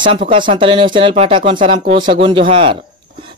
Assam focus सान्ताली news channel पाटा कौन साराम को सगुन जोहार।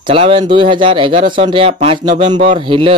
चलावेन 2011 सन रे 5 नवंबर हिल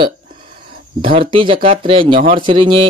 धरती जकात रे नहर सिरिनी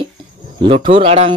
लुठुर आड़ांग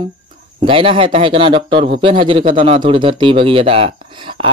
गायना है ताहे कना डॉक्टर भूपेन हाजरिका दो धुड़ी धरती बगिएदा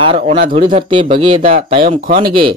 और ओना धुड़ी धरती बगिएदा तायम खन गे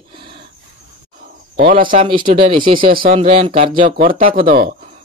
ऑल आसाम स्टूडेंट एसोसिएशन रेन कार्यकर्ता को दो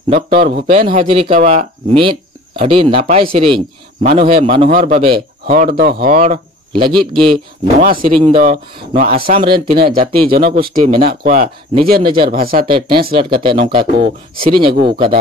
डॉक्टर भूपेन हाजरिकावा मित अडी नापाय सिरिंग मानुहे मानुहर बाबे हर दो हर लगित गे नोआ सिरिंग दो नो आसाम रेन तिना जाति जनगोष्ठी मेना कोआ निजर निजर भाषा ते ट्रांसलेट कते नोंका को सिरिंग अगु कदा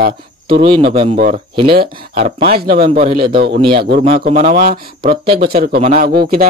3 नवंबर हिले और 5 नवंबर हिले दो उनिया गुरमाह को मनावा प्रत्येक बछर को मना अगु किदा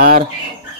और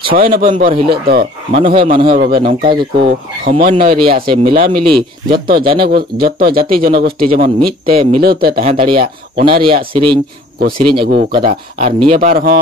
6 नवंबर हिले दो मानुहे मानुहे बाबे नोंका गे को समन्वय रिया से मिला मिली जत्तो जाति जनगोष्ठी जेमन मितते मिलौते तहे दाड़िया ओना रिया सिरिंग को सिरिंग अगु कदा और निया बार हो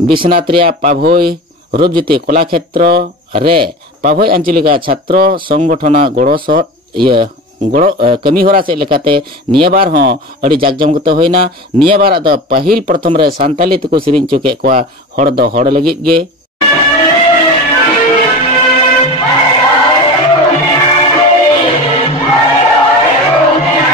बिश्वनाथ रिया पाभोई रूपज्योति कलाक्षेत्र रे पाभोई आंचलिका छात्र संगठन गड़ो गड़ो कमी होरा से लेकाते निया बार हो अड़ी जाकजमगत होइना। निया बार दो पहिल प्रथम रे सान्ताली तको सिरिंग चुके कोआ हड़ दो हड़ लगित गे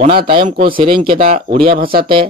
ओना तायम को सिरिंग केदा उड़िया भाषाते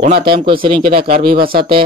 ओना टाइम को सिरिंग केदा कार्बी भाषाते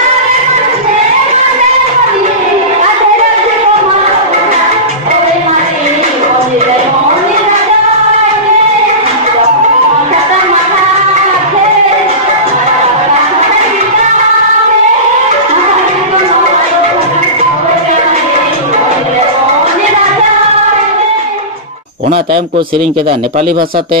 ओना टाइम को सिरिंग केदा Nepali भाषाते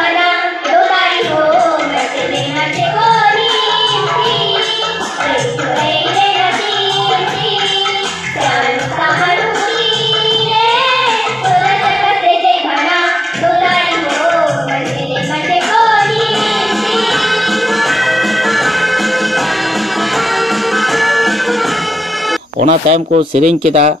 ona tayam ko sering keda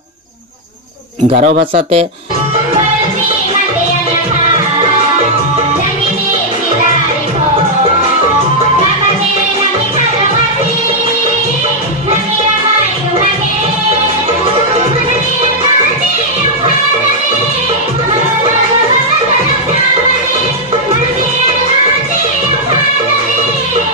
Garo bhasa te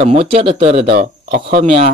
ar mucad utar do Okhomia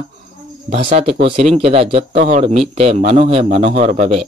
bhasa teko sering keda jotto hor mitte manuhe manohor babe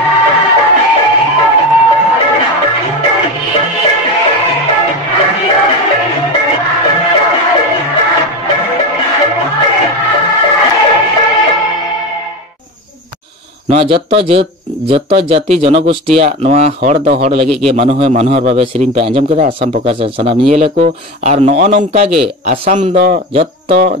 Noa jotto jati jonogostiya noa hor do hor lagi ge manuhe manohor babe sering pe anjam keda Assam Pokasan sanam nyele ko ar no nongka ge Assam do jotto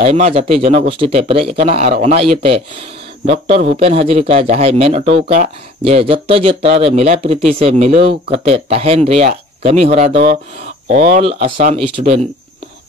aima jati jonogosti te perej kana ar ona iete Dr. Bhupen Hajrika jahai men otoka je jotto jatra re mila priti se milau kate tahen reya kami hora do all Assam student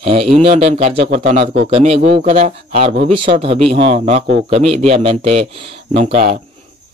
Union dan karyakarta na ko kami agu kada ar bhavishyat habi ho na ko kami dia mente nongka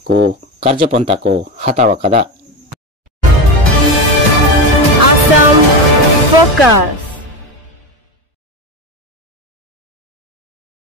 ko karyaponta ko hatawa kada Assam Focus.